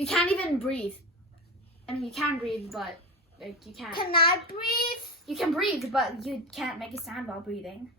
You can't even breathe. I mean, you can breathe, but like you can't. Can I breathe? You can breathe, but you can't make a sound while breathing.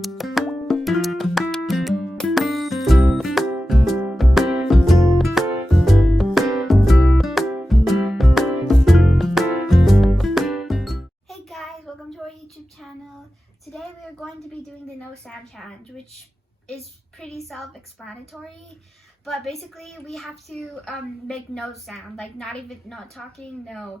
Welcome to our YouTube channel. Today we are going to be doing the no sound challenge, which is pretty self-explanatory, but basically we have to make no sound, like not talking, no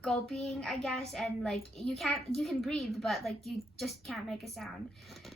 gulping, I guess, and like you can breathe, but like you just can't make a sound.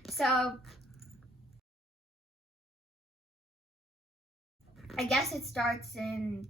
So I guess it starts in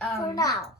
For now.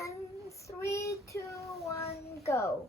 And 3, 2, 1, go.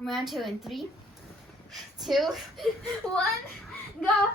Round 2 in 3, 2, 1, go.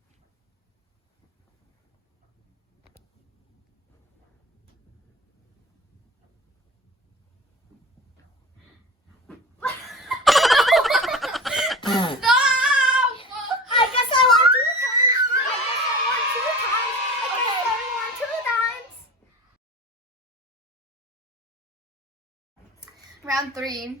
Round 3.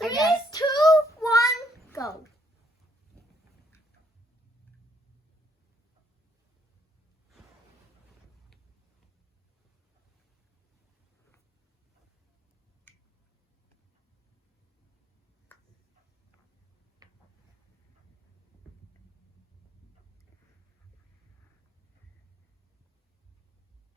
3, 2, 1, go.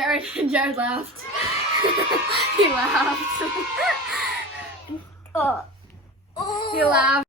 Jared laughed. He laughed. He laughed.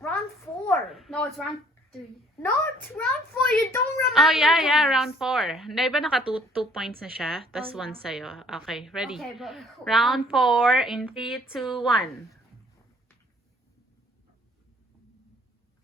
Round 4. No, it's round 3. No, it's round 4. You don't remember. Oh, yeah, those. round 4. Di ba naka 2 points na siya? Tas Oh, 1 sa'yo. Okay, ready? Okay, but Round 4 in 3, 2, 1.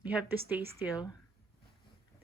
You have to stay still.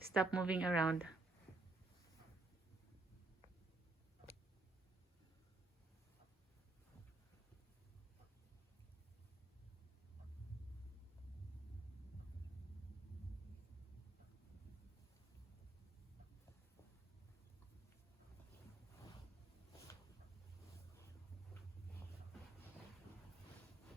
Stop moving around.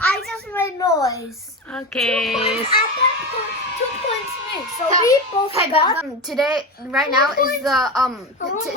I just made noise. Okay. At that point, 2 points me. So we both got. today, right now is the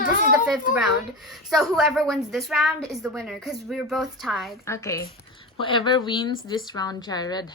this is the 5th round. So whoever wins this round is the winner because we're both tied. Okay. Whoever wins this round, Jared,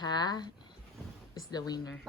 is the winner.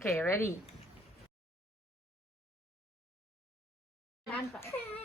Okay, ready?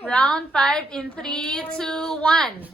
Round 5 in 3, 2, 1.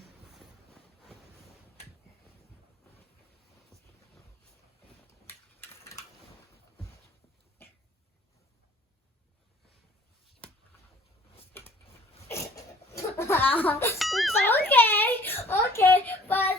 Okay, but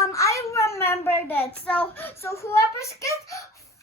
I remembered it. So whoever gets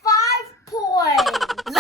5 points.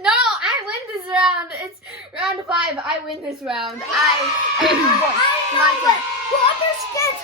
No, I win this round. It's round 5. I win this round. I know, but whoever gets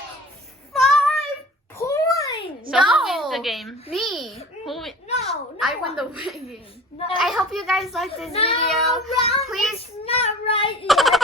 5 points. So who wins the game? Me. No. I win the game. No. I hope you guys like this video. Round Please. it's not right yet.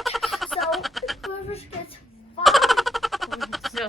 So whoever gets 5 points. So,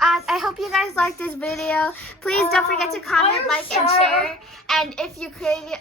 I hope you guys like this video. Please don't forget to comment, like, and share. And if you could,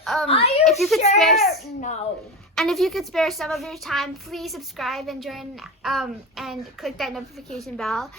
if you could spare, No. and if you could spare some of your time, please subscribe and join, and click that notification bell.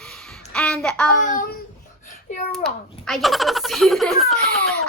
And You're wrong. I guess we'll see this.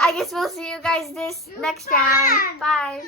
I guess we'll see you guys this next round. Bye.